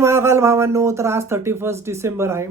महाकाल भावांनो, तर आज 31 डिसेंबर आहे.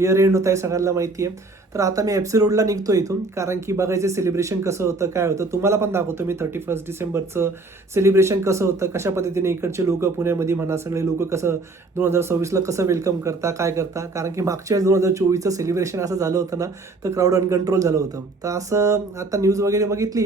इयर एंड होत आहे, सगळ्यांना माहिती आहे. तर आता मी एफसी रोडला निघतो इथून, कारण की बघायचं सेलिब्रेशन कसं होतं, काय होतं. तुम्हाला पण दाखवतो मी 31 डिसेंबरचं सेलिब्रेशन कसं होतं, कशा पद्धतीने इकडचे लोक पुण्यामध्ये म्हणा, सगळे लोक कसं 2026ला कसं वेलकम करता, काय करता. कारण की मागच्या वेळेस 2024चं सेलिब्रेशन असं झालं होतं ना, तर क्राऊड अनकंट्रोल झालं होतं. तर असं आता न्यूज वगैरे बघितली,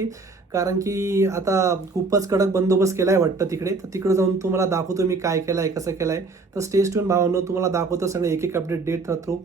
कारण की आता खूपच कडक बंदोबस्त केला आहे वाटतं तिकडे. तर तिकडे जाऊन तुम्हाला दाखवतो मी काय केलं आहे, कसं केलं आहे. तर स्टे ट्यून भावांनो, तुम्हाला दाखवतो सगळे एक एक अपडेट देत राहतो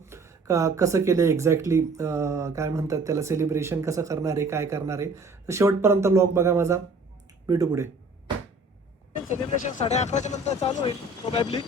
का कसं केलं आहे एक्झॅक्टली, काय म्हणतात त्याला, सेलिब्रेशन कसं करणार आहे, काय करणार आहे. तर शेवटपर्यंत व्लॉग बघा माझा. भेटू पुढे. सेलिब्रेशन 11:30च्या नंतर चालू होईल प्रोबॅबली.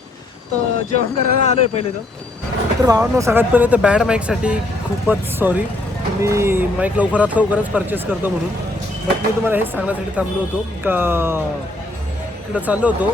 तर जेवण करायला आलो आहे पहिले. तर भावांनो, सगळ्यात पहिले तर बॅड माईकसाठी खूपच सॉरी. मी माईक लवकरच परचेस करतो म्हणून. बट मी तुम्हाला हेच सांगण्यासाठी थांबलो होतो का इकडं चाललो होतो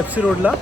FC रोडला.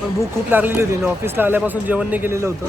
पण भूक खूप लागलेली होती. मी ऑफिसला आल्यापासून जेवण नाही केलेलं होतं,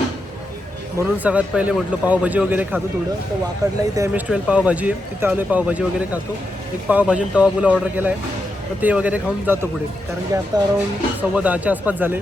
म्हणून सगळ्यात पहिले म्हटलं पावभाजी वगैरे खातो थोडं. तर वाकडला इथे MS12 पावभाजी आहे, तिथे आलो पावभाजी वगैरे खातो. एक पावभाजी तवा पुला ऑर्डर केला आहे, तर ते वगैरे खाऊन जातो पुढे. कारण की आता अराऊंड 10:15च्या आसपास झाले,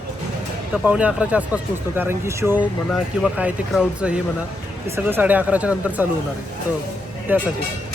तर 11:45च्या आसपास पोचतो. कारण की शो म्हणा किंवा काय ते क्राऊडचं हे म्हणा, ते सगळं 11:30च्या नंतर चालू होणार आहे. तर त्यासाठी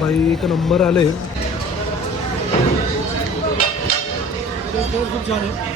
बाई एक नंबर आले. खूप छान आहे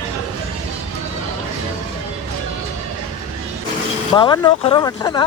भावांनो. खरं म्हटलं ना,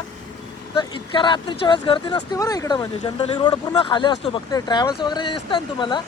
तर इतक्या रात्रीच्या वेळेस गर्दी नसते बरं इकडं. म्हणजे जनरली रोड पूर्ण खाली असतो, फक्त ट्रॅव्हल्स वगैरे दिसतात ना तुम्हाला,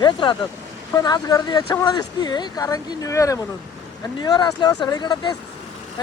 हेच राहतात. पण आज गर्दी याच्यामुळे दिसते कारण की न्यू इयर आहे म्हणून. आणि न्यू इयर असल्यावर सगळीकडे तेच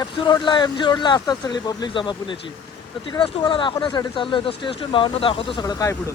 FC रोडला, MG रोडला असतात सगळी पब्लिक जमा पुण्याची. तर तिकडेच तुम्हाला दाखवण्यासाठी चाललोय. तर स्टेशन भावांना दाखवतो सगळं काय पुढं.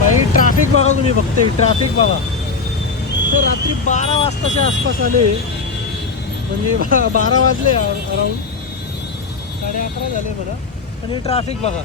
बाई ट्रॅफिक बघा तुम्ही, फक्त ट्रॅफिक बघा. तर रात्री 12 वाजताच्या आसपास आले, म्हणजे 12 वाजले अराऊंड, 11:30 झाले मला. आणि ट्रॅफिक बघा,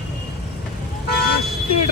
नुसती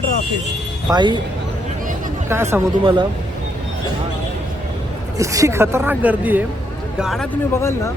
ट्रॅफिक बाई. काय सांगू तुम्हाला, इतकी खतरनाक गर्दी आहे. गाड्या तुम्ही बघाल ना,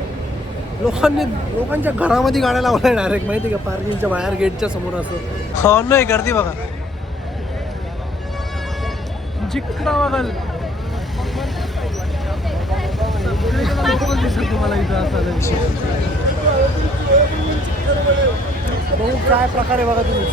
लोकांच्या घरामध्ये गाड्या लावल्या डायरेक्ट, माहिती आहे का, पार्किंगच्या बाहेर गेटच्या समोर असं. हो नाही, गर्दी बघा जिकडं बघाल. तुम्हाला इथं असं काय प्रकारे बघा तुम्ही.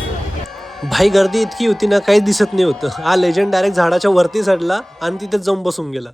भाई गर्दी इतकी होती ना, काहीच दिसत नाही होतं. हा लेजंड डायरेक्ट झाडाच्या वरती चढला आणि तिथेच जाऊन बसून गेला.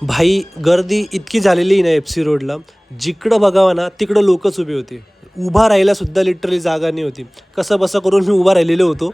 भाई गर्दी इतकी झालेली ना FC रोडला, जिकडं बघावं ना तिकडं लोकच उभी होती. उभा राहायला सुद्धा लिटरली जागा नाही होती. कसं बसं करून मी उभा राहिलेलो होतो.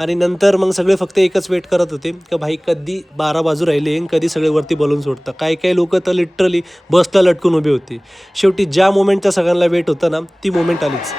आणि नंतर मग सगळे फक्त एकच वेट करत होते की भाई कधी 12 बाजू राहिले, कधी सगळे वरती बलून सोडतं. काही लोक तर लिटरली बसला लटकून उभी होती. शेवटी ज्या मोमेंटचा सगळ्यांना वेट होता ना, ती मोमेंट आलीच.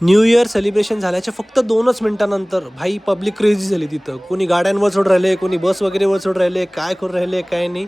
न्यू इयर सेलिब्रेशन झाल्याच्या फक्त 2च मिनिटानंतर भाई पब्लिक क्रेझी झाली तिथं. कोणी गाड्यांवर सोड राहिले, कोणी बस वगैरेवर सोड राहिले, काय करून राहिले काय नाही.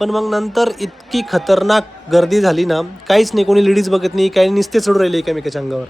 पण मग नंतर इतकी खतरनाक गर्दी झाली ना, काहीच नाही, कोणी लेडीज बघत नाही, काही नुसते सोडून राहिले एकामेकाच्या अंगावर.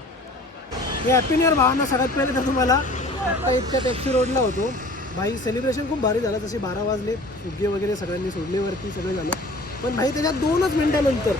हे हॅपी न्यू इयर भावांना. सगळ्यात पहिले तर तुम्हाला आता इतक्यात FC रोडला होतो भाई. सेलिब्रेशन खूप भारी झालं. जसे 12 वाजले, फुगे वगैरे सगळ्यांनी सोडलेवरती सगळं झालं. पण भाई त्याच्यात 2च मिनिटानंतर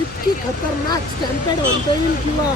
इतकी खतरनाक स्टॅम्पेड म्हणता येईल किंवा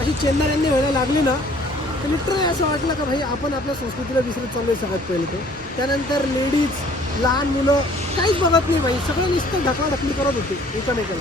अशी चेन्नऱ्यांनी व्हायला लागली ना, तर लिटरली असं वाटलं का भाई आपण आपल्या संस्कृतीला विसरत चाललो आहे सगळ्यात पहिले. तर त्यानंतर लेडीज, लहान मुलं काहीच बघत नाही भाई, सगळं नुसतं ढकलाढकली करत होते एकमेकाला.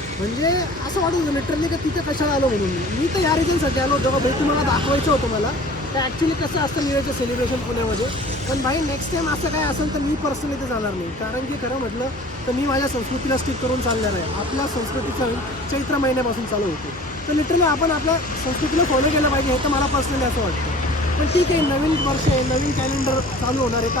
म्हणजे असं वाटत होतं लिटरली का तिथे कशाला आलो म्हणून. मी तर या रिझनसाठी आलो होतो का भाई तुम्हाला दाखवायचं होतं मला तर ॲक्च्युली कसं असतं न्यू इयरचं सेलिब्रेशन पुण्यामध्ये. पण भाई नेक्स्ट टाईम असं काय असेल तर मी पर्सनली ते जाणार नाही, कारण की खरं म्हटलं तर मी माझ्या संस्कृतीला स्टिक करून चालणार आहे. आपल्या संस्कृतीचा चैत्र महिन्यापासून चालू होतो, तर लिटरली आपण आपल्या संस्कृतीला फॉलो केलं पाहिजे, हे तर मला पर्सनली असं वाटतं. पण ठीक आहे, नवीन वर्ष आहे, नवीन कॅलेंडर चालू होणार आहे, तर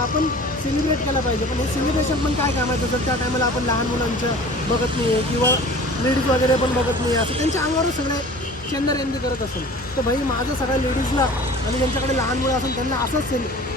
आपण सेलिब्रेट केलं पाहिजे. पण हे सेलिब्रेशन पण काय कामाचं जर त्या टायमाला आपण लहान मुलांच्या बघत नाही आहे किंवा लेडीज वगैरे पण बघत नाही, असं त्यांच्या अंगावर सगळे चेंदर करत असेल. तर भाई माझं सगळ्या लेडीजला आणि ज्यांच्याकडे लहान मुलं असेल त्यांना असंच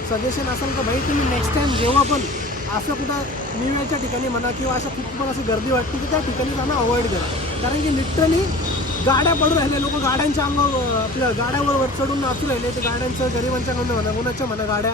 सजेशन असेल का भाई तुम्ही नेक्स्ट टाईम जेव्हा पण असं कुठं न्यू इयरच्या ठिकाणी म्हणा किंवा असं खूप पण असं गर्दी वाटते की त्या ठिकाणी जाणं अवॉइड करा. कारण की लिटरली गाड्या पडून राहिले, लोक गाड्यांच्या अंगावर आपल्या गाड्यावर चढून नाचू राहिले. ते गाड्यांचं गरिबांच्याकडनं म्हणा कोणाच्या म्हणा गाड्या,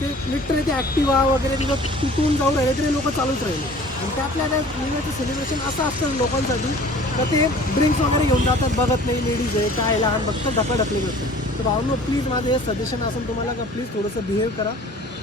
ते लिटरली ते ॲक्टिवा वगैरे तिथं तुटून जाऊन राहिले तरी लोक चालूच राहिले. आणि त्यातल्या त्या न्यू इयरचं सेलिब्रेशन असं असतं लोकांसाठी तर ते ड्रिंक्स वगैरे घेऊन जातात, बघत नाही लेडीज आहे काय लहान बघतं ढकलढकली करतात. तर भावनो प्लीज माझं हे सजेशन असेल तुम्हाला का प्लीज थोडंसं बिहेव करा,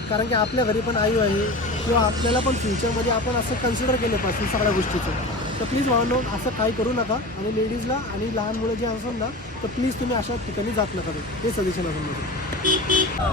कारण की आपल्या घरी पण आई आहे किंवा आपल्याला पण फ्युचरमध्ये आपण असं कन्सिडर केलं पाहिजे सगळ्या गोष्टीचं. तर प्लीज भावनो असं काही करू नका. आणि लेडीजला आणि लहान मुलं जे असेल ना तर प्लीज तुम्ही अशा ठिकाणी जात नका. हे सजेशन असेल माझं.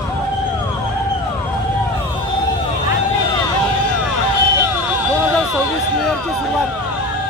2026 न्यू इयरची सुरुवात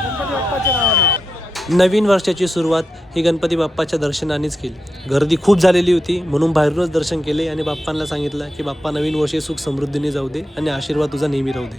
गणपती बाप्पाच्या नावाने. नवीन वर्षाची सुरुवात ही गणपती बाप्पाच्या दर्शनानेच केली. गर्दी खूप झालेली होती म्हणून बाहेरूनच दर्शन केले आणि बाप्पांना सांगितलं की बाप्पा नवीन वर्षी सुख समृद्धीने जाऊ दे आणि आशीर्वाद तुझा नेहमी राहू दे.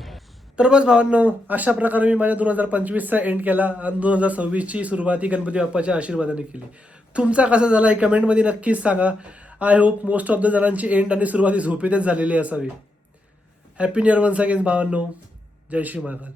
तर बस भावांनो, अशा प्रकारे मी माझ्या 2025चा एंड केला आणि 2026ची सुरुवात ही गणपती बाप्पाच्या आशीर्वादाने केली. तुमचा कसा झाला हे कमेंटमध्ये नक्कीच सांगा. I hope most of the जणांची एंड आणि सुरुवात ही झोपेतच झालेली असावी. Happy new year once again भावांनो. जय श्री महाकाल.